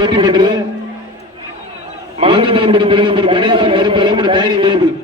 வெற்றி பெற்றது. மாங்கத்தன்படி பெருநம்பர் Ganesan கருப்பலம் dining table.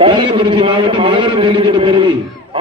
Kallakurichi மாவட்டம் மகரம் ஜல்லிக்கட்டு பெருமை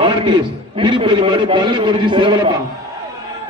ஆர்டிஎஸ் திருப்பதி மாடு கள்ளக்குறிச்சி சேவலப்பா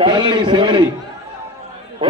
கல்லை சேவலை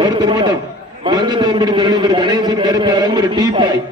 ஒருத்தர் மட்டும். மங்கத்தன்படி பெருநம்பர் கணேசன் கருப்பலம் ஒரு டீப்பாய்.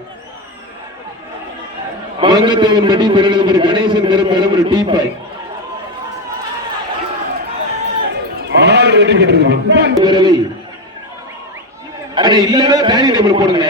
மங்கத்தேவன்படி பெருநம்பர் கணேசன் கருப்பலம் ஒரு டீப்பாய். மாடு வெற்றி பெற்றது. இல்லன்னா டைனிங் டேபிள் போடுங்க.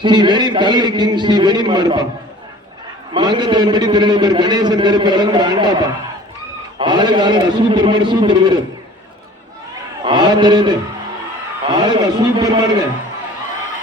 ஸ்ரீ வெனின் கல்லி கிங் ஸ்ரீ வெனின் மாடுப்பான். மங்கத்தேவன்படி திருநம்பர் கணேசன் கருப்பு வழங்குற அண்டாப்பா. ஆளுங்க சூப்பர் மாடு சூப்பர் வீரர். ஆளுங்க சூப்பர் மாடுங்க.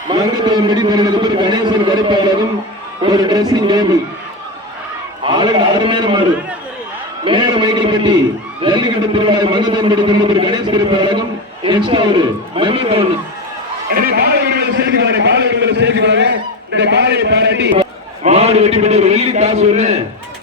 மங்கத்தேவன்படி திருநம்பர் கணேசன் கருப்பு வழங்கும் ஒரு ட்ரெஸ்ஸிங் டேபிள். ஆளுங்க அருமையான மாடு. மேல மைக்கேல்பட்டி ஜல்லிக்கட்டு திருவிழா மங்கத்தன்படி திருநம்பர் கணேஷ் கருப்பு வழங்கும் எக்ஸ்ட்ரா ஒரு மெமோ ஒன்று. காலை வீரர்கள் சேர்த்துக்கிறாங்க. இந்த காலையை பாராட்டி மாடு வெட்டி பெற்ற ஒரு வெள்ளி காசு ஒண்ணு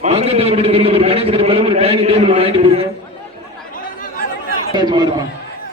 மங்கத்தன்படி திருநம்பர் கணேஷ் கருப்பு வழங்கும் ஒரு டைனிங் டேபிள் வாங்கிட்டு போயிருங்க.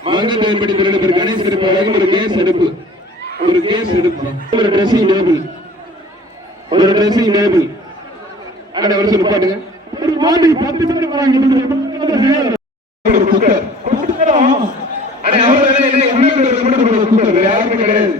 மங்கத்தன்படி திருநம்பர் கணேஷ் கருப்பு வழங்கும் ஒரு கேஸ் எடுப்பு ஒரு ட்ரெஸ்ஸிங் டேபிள் அட ஒரு சொல்லு பாட்டுங்க. ஒரு மாடி 10 பேர் வராங்க. ஒரு குக்கர் அட அவரே இல்லை குக்கர் யாருக்கு கிடையாது.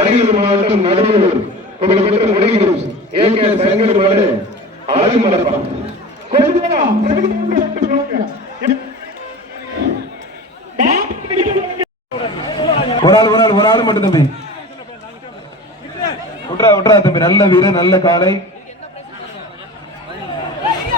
அரியலூர் மாவட்டம் நடுவூர் உங்களுக்கு முடிகிறது. ஏகே சங்கர் மாடு ஆளு மலப்பா ஒரு ஆள் மட்டும் தம்பி. விட்றா தம்பி. நல்ல வீரர் நல்ல காலை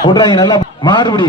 விட்றாங்க. நல்ல மாறுபடி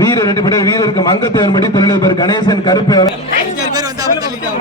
வீரர் வெற்றி பெற்ற வீரருக்கு மங்கத்தேவன்படி தொழிலதிபர் கணேசன் கருப்பு.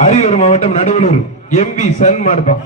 அரியலூர் மாவட்டம் நடுவலூர் எம்பி சன் மாடுப்பான்.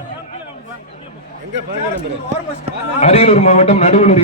அரியலூர் மாவட்டம் நடுவலூர்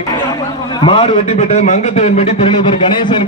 மாடு வெற்றி பெற்றது மங்கத்தேவன்படி தொழிலதிபர் கணேசன்.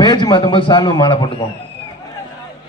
பேச்சு மாத்தும் போது சால்வ மாலை போட்டுக்கோங்க.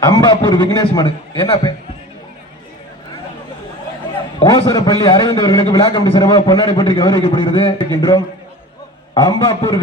அம்பாப்பூர் விக்னேஷ் மாடு என்ன ஓசரப்பள்ளி அரவிந்த் அவர்களுக்கு விழா கமிட்டி சிறப்பாக பொன்னாடி பற்றி கௌரவிக்கப்படுகிறது. அம்பாப்பூர்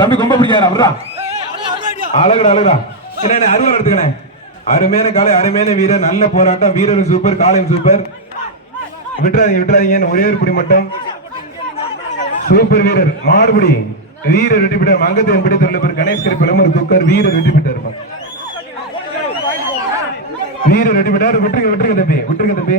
தம்பி கொம்ப பிடிக்காரா அழகுடா அருவாள் எடுத்துக்கணே. அருமையான காலை அருமையான வீரர் நல்ல போராட்டம். வீரரும் சூப்பர் காலையும் சூப்பர். விட்டுறாதீங்க ஒரே ஒரு குடி மட்டும். சூப்பர் வீரர் மாடுபடி வீரர் வெற்றி பெற்ற மங்கத்தேவன்படி தொழிலதிபர் கணேஷ் கருப்பலம் ஒரு குக்கர் வீரர் வெற்றி பெற்றார். வீரர் வெற்றி பெற்றார். விட்டுருங்க தம்பி.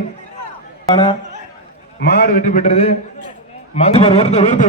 மாடு வெற்றி பெற்றது.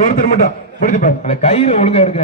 ஒருத்தர் மட்டும் பிடிச்சுப்பார். அந்த கையில ஒழுங்கா இருக்க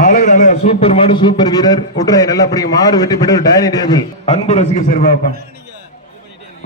அழகு சூப்பர் மாடு சூப்பர் வீரர். விட்டுறாங்க நல்லா பிடிக்கும். மாடு வெற்றி பெற்றது டைனிங் டேபிள் அன்பு ரசிகர் சிறப்பாப்பா.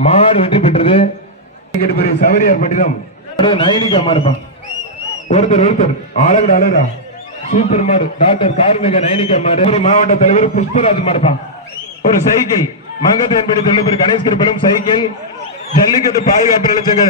மாடு வெற்றி பெற்றது சவரியார் பட்டினம் நைனிகா மாடுப்பா. ஒருத்தர் அழகுடா சூப்பர் மாடு டாக்டர் கார்மிக நைனிகா மாடு. மாவட்ட தலைவர் புஷ்பராஜ் மாடுப்பா. ஒரு சைக்கிள் மங்கத்தேவன்படி தொழிலதிபர் கணேஷ் கருப்பலம் சைக்கிள். ஜல்லிக்கட்டு பாதுகாப்பு நிலைச்சங்க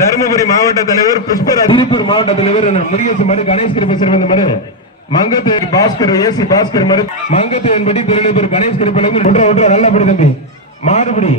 தருமபுரி மாவட்ட தலைவர் புஷ்பராஜ். திருப்பூர் மாவட்ட தலைவர் முருகேசன் மாடு கணேஷ் கருப்ப சிறந்த மாடு. மங்கத்தேவன் பாஸ்கர் ஏசி பாஸ்கர் மாடு. மங்கத்தேவன்படி தொழிலதிபர் கணேஷ் கருப்பலம் நல்லா படி தம்பி. மாறுபடி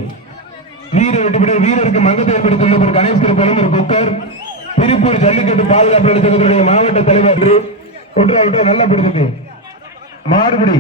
வீரர் வெற்றி பெற்ற வீரருக்கு மங்கத்தேவன்படி தொழிலதிபர் கணேஷ் கருப்பலம் ஒரு குக்கர். திருப்பூர் ஜல்லிக்கட்டு பாதுகாப்பு நிலைச்சங்கத்துடைய மாவட்ட தலைவர் நல்லா படி தம்பி. மாறுபடி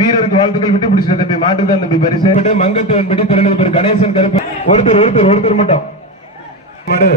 வீரருக்கு வாழ்த்துக்கள். விட்டு பிடிச்ச தம்பி. மாட்டு தான் தம்பி பரிசு. மங்கத்தேவன்படி தொழிலதிபர் கணேசன் கருப்பு. ஒருத்தர் மட்டும். மாடு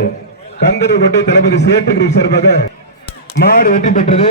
கந்தரு கோட்டை தளபதி சேட்டு குரூப் சார்பாக மாடு வெற்றி பெற்றது.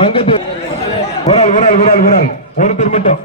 மங்கத்தேவன் ஒருத்தர் மட்டும்.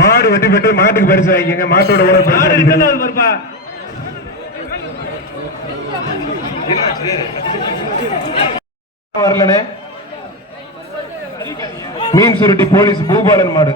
மாடு வெற்றி பெற்று மாட்டுக்கு பரிசு வாங்கிக்கங்க. மாட்டோட வரலனே. மீன் சுருட்டி போலீஸ் பூபாலன் மாடு.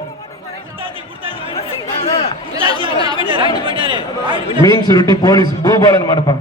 மீன் சுருட்டி போலீஸ் பூபாலன் மாடுப்பா.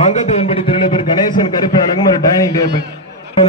மங்கத்தேவன்படி தொழிலதிபர் கணேசன் கருப்பை வழங்கும் ஒரு டைனிங் டேபிள்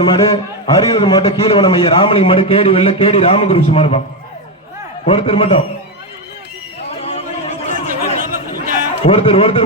மாடு. அரியலூர் மாவட்டம் கீழவனம் ஐயா ராமலிங்க மாடு கேடி வெள்ள கேடி ராமகுருஷ் மாடுப்பா. ஒருத்தர் மட்டும்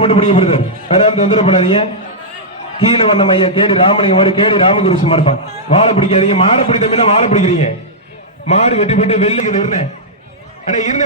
மட்டும் பிடிக்கப்படுது. யாராவது தொந்தரவு பண்ணாதீங்க. கீழே வண்ணம் ஐயா கேடி ராமலிங்க மாடு கேடி ராமகுருஷ் மாடுப்பான். வாழை பிடிக்காதீங்க. மாடை பிடித்தா வாழை பிடிக்கிறீங்க. மாடு வெட்டி போட்டு வெள்ளிக்கு இருந்தேன்.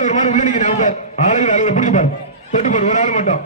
ஒரு மாடு உள்ள நிக்கிறேன். ஆளுகள் பிடிப்பாரு தொட்டு போடு. ஒரு ஆள் மட்டும்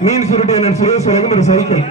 மீன் சுருட்டி என்ன சுரேஷ் உலகம் ஒரு சைக்கிள்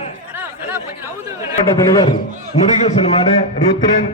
தலைவர் முருகேசன் மாடு ருத்ரன்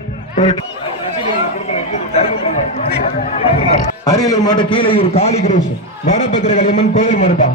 அரியலூர் மாடு கீழையூர் காளி குரூஸ் வடபத்திர களியம்மன் கோயில் மாடுப்பா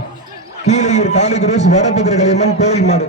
கீழையூர் காளி குரூஸ் வடபத்திர களியம்மன் கோயில் மாடு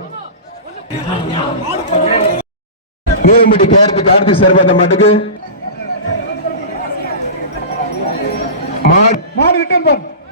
மேம்படி கேரத்துக்கு அடுத்து சேர்வாத மாட்டுக்கு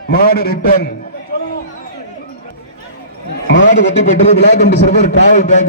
மாடு ரிட்டன் மாடு வெட்டி பெற்றது விளையாட்டு சிறப்பு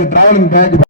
டிராவலிங் பேக்